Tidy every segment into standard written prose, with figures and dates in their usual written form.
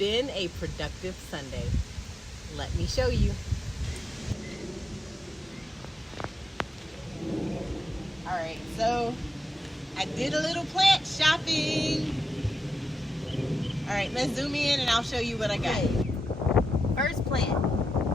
been a productive Sunday. Let me show you. All right, so I did a little plant shopping. All right, let's zoom in and I'll show you what I got. First plant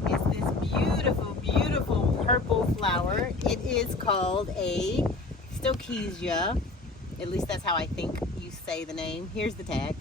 is this beautiful, beautiful purple flower. It is called a stoichesia. At least that's how I think you say the name. Here's the tag.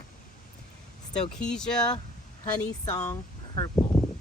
Stoichesia Honey Song Purple.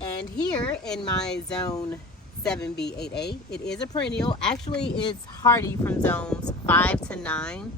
And here in my zone 7B8A, it is a perennial. Actually, it's hardy from zones 5 to 9,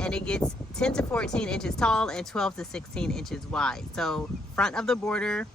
and it gets 10 to 14 inches tall and 12 to 16 inches wide. So front of the border,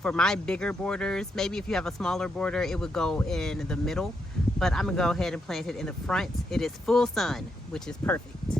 for my bigger borders, maybe if you have a smaller border, it would go in the middle, but I'm gonna go ahead and plant it in the front. It is full sun, which is perfect.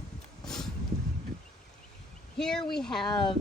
Here we have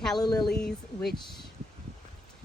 calla lilies, which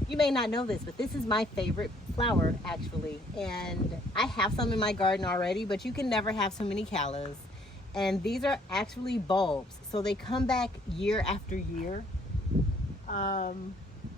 you may not know this, but this is my favorite flower actually. And I have some in my garden already, but you can never have so many callas. And these are actually bulbs, so they come back year after year.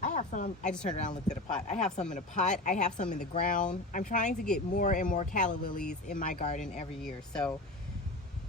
I have some, I just turned around and looked at a pot. I have some in a pot, I have some in the ground. I'm trying to get more and more calla lilies in my garden every year. So,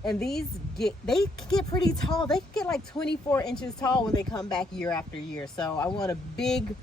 and they get pretty tall. They get like 24 inches tall when they come back year after year. So I want a big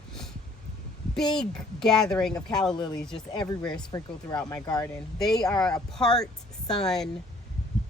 gathering of calla lilies just everywhere sprinkled throughout my garden. They are a part sun,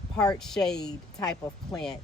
part shade type of plant.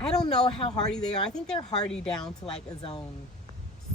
I don't know how hardy they are. I think they're hardy down to like a zone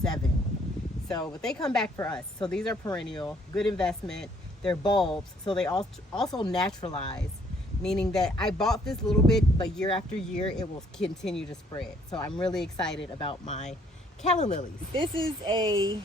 7. So, but they come back for us. So these are perennial, good investment. They're bulbs, so they also naturalize, meaning that I bought this little bit, but year after year it will continue to spread. So I'm really excited about my calla lilies. This is a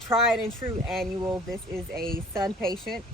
tried and true annual. This is a sun patient,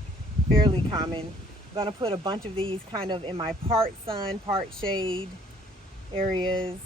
fairly common. I'm gonna put a bunch of these kind of in my part sun, part shade areas.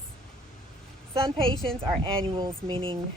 Sun patients are annuals, meaning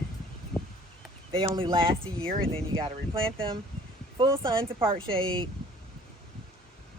they only last a year and then you got to replant them. Full sun to part shade.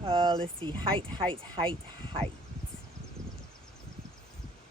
Let's see, height.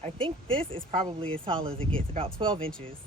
I think this is probably as tall as it gets, about 12 inches.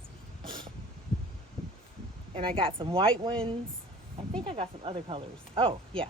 And I got some white ones. I think I got some other colors. Oh, yeah.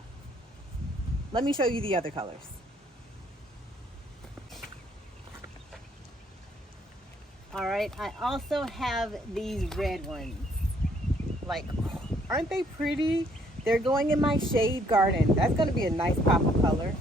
Let me show you the other colors. All right, I also have these red ones. Like, aren't they pretty? They're going in my shade garden. That's gonna be a nice pop of color.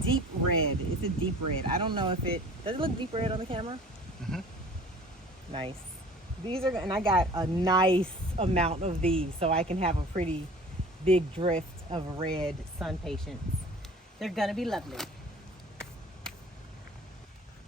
Deep red, it's a deep red. I don't know if does it look deep red on the camera? Mm-hmm. Nice. These are, and I got a nice amount of these, so I can have a pretty big drift of red sun patients. They're gonna be lovely.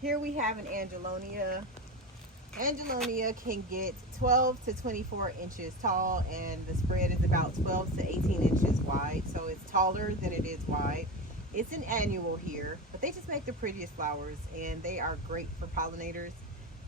Here we have an Angelonia. Angelonia can get 12 to 24 inches tall, and the spread is about 12 to 18 inches wide, so it's taller than it is wide. It's an annual here, but they just make the prettiest flowers, and they are great for pollinators.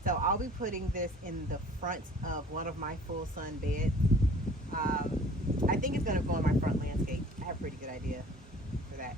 So I'll be putting this in the front of one of my full sun beds. I think it's going to go in my front landscape. I have a pretty good idea for that.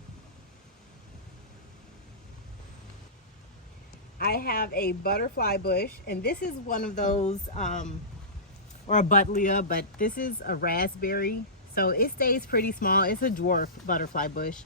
I have a butterfly bush, and this is one of those, or a buddleia, but this is a raspberry. So it stays pretty small. It's a dwarf butterfly bush.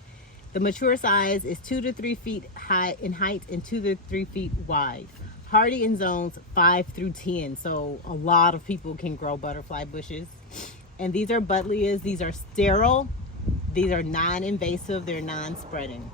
The mature size is 2 to 3 feet high in height and 2 to 3 feet wide. Hardy in zones 5 through 10. So a lot of people can grow butterfly bushes. And these are buddleias. These are sterile. These are non-invasive. They're non-spreading.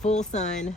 Full sun.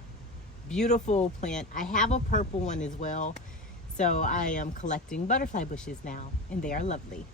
Beautiful plant. I have a purple one as well, so I am collecting butterfly bushes now, and they are lovely.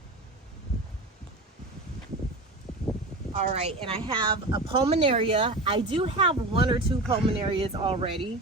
All right, and I have a pulmonaria. I do have 1 or 2 pulmonarias already,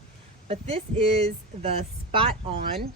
but this is the spot on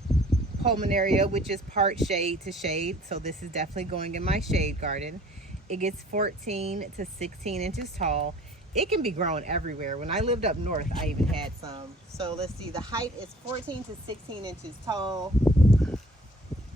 pulmonaria, which is part shade to shade, so this is definitely going in my shade garden. It gets 14 to 16 inches tall. It can be grown everywhere. When I lived up north, I even had some. So let's see, the height is 14 to 16 inches tall,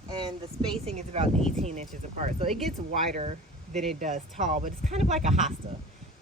and the spacing is about 18 inches apart. So it gets wider than it does tall, but it's kind of like a hosta.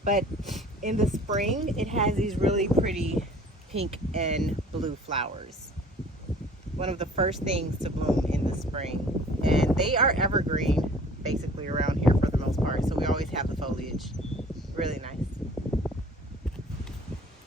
But in the spring, it has these really pretty pink and blue flowers. One of the first things to bloom in the spring. And they are evergreen, basically, around here for the most part. So we always have the foliage. Really nice.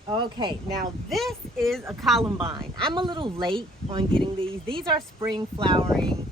Okay, now this is a columbine. I'm a little late on getting these. These are spring flowering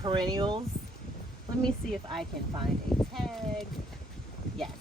perennials. Let me see if I can find a tag. Yes.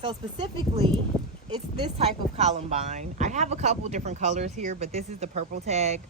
So specifically, it's this type of columbine. I have a couple different colors here, but this is the purple tag.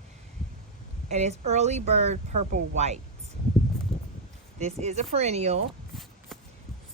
And it's early bird purple white. This is a perennial.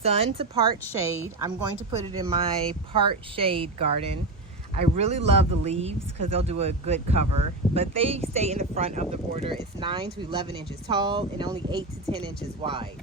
Sun to part shade. I'm going to put it in my part shade garden. I really love the leaves because they'll do a good cover, but they stay in the front of the border. It's 9 to 11 inches tall and only 8 to 10 inches wide.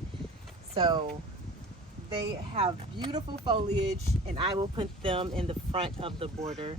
So they have beautiful foliage, and I will put them in the front of the border,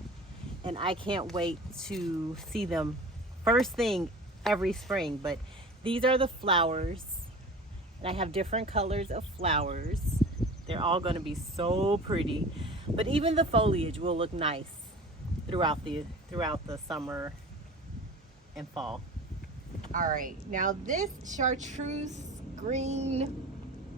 and I can't wait to see them first thing every spring. But these are the flowers. And I have different colors of flowers. They're all going to be so pretty. But even the foliage will look nice throughout the summer and fall. All right, now this chartreuse green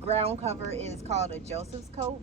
ground cover is called a Joseph's coat.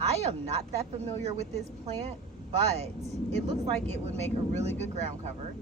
I am not that familiar with this plant, but it looks like it would make a really good ground cover.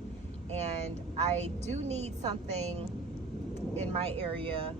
And I do need something in my area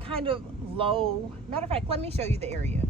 kind of low. Matter of fact, let me show you the area.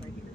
Right here.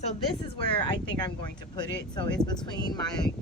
So this is where I think I'm going to put it. So it's between my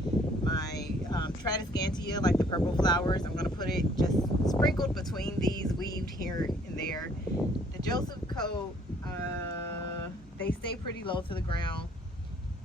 Tradescantia, like the purple flowers. I'm going to put it just sprinkled between these, weaved here and there. The Joseph coat, they stay pretty low to the ground.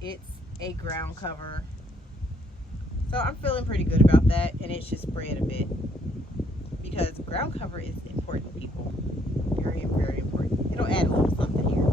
It's a ground cover. So I'm feeling pretty good about that, and it should spread a bit because ground cover is important, people. Very, very important. It'll add a little something here.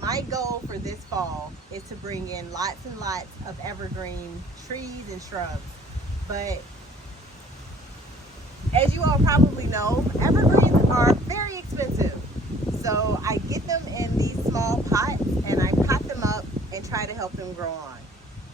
My goal for this fall is to bring in lots and lots of evergreen trees and shrubs. But as you all probably know, evergreens are very expensive. So I get them in these small pots and I pot them up and try to help them grow on.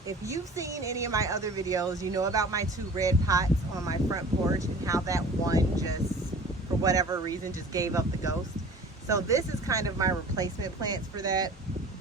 If you've seen any of my other videos, you know about my 2 red pots on my front porch and how that one just, for whatever reason, just gave up the ghost. So this is kind of my replacement plants for that.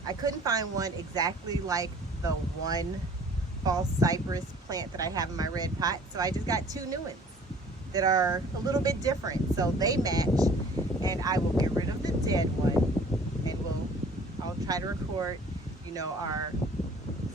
I couldn't find one exactly like the one false cypress plant that I have in my red pot, so I just got 2 new ones that are a little bit different, so they match. And I will get rid of the dead one, and I'll try to record, you know, our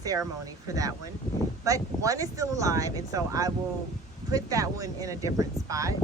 ceremony for that one. But one is still alive, and so I will put that one in a different spot.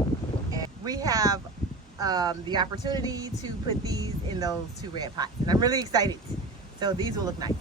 And we have the opportunity to put these in those 2 red pots, and I'm really excited. So these will look nice.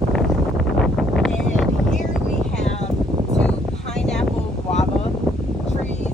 And here we have 2 pineapple guava trees.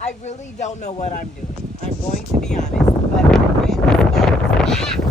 I really don't know what I'm doing. I'm going to be honest, but I read the specs.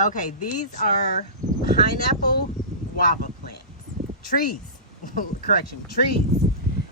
Okay, these are pineapple guava plants. Trees. Correction, trees.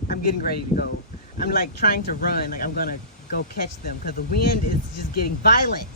I'm getting ready to go. I'm like trying to run, like I'm gonna go catch them because the wind is just getting violent.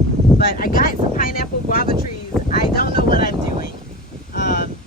But I got some pineapple guava trees. I don't know what I'm doing,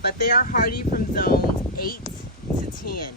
but they are hardy from zones 8 to 10.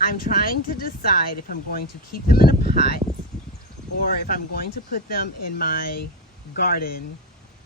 I'm trying to decide if I'm going to keep them in a pot or if I'm going to put them in my garden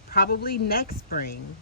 probably next spring,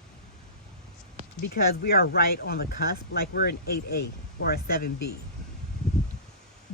because we are right on the cusp, like we're an 8A or a 7B.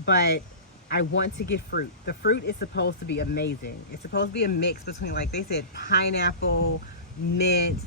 But I want to get fruit. The fruit is supposed to be amazing. It's supposed to be a mix between, like they said, pineapple, mint,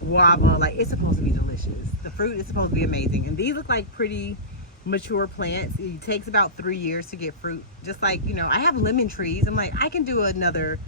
guava. Like, it's supposed to be delicious. The fruit is supposed to be amazing. And these look like pretty mature plants. It takes about 3 years to get fruit. Just like, you know, I have lemon trees. I'm like, I can do another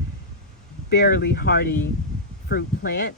barely hardy fruit plant.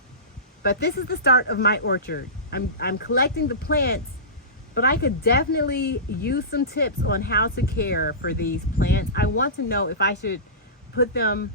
But this is the start of my orchard. I'm collecting the plants, but I could definitely use some tips on how to care for these plants. I want to know if I should put them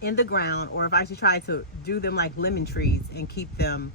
in the ground or if I should try to do them like lemon trees and keep them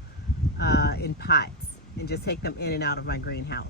in pots. and just take them in and out of my greenhouse.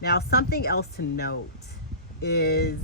Now, something else to note is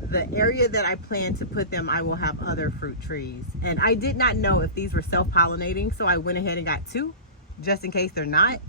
the area that I plan to put them, I will have other fruit trees. And I did not know if these were self-pollinating, so I went ahead and got 2, just in case they're not,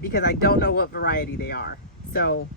because I don't know what variety they are. So,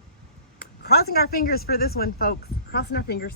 crossing our fingers for this one, folks. Crossing our fingers.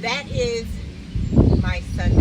That is my sun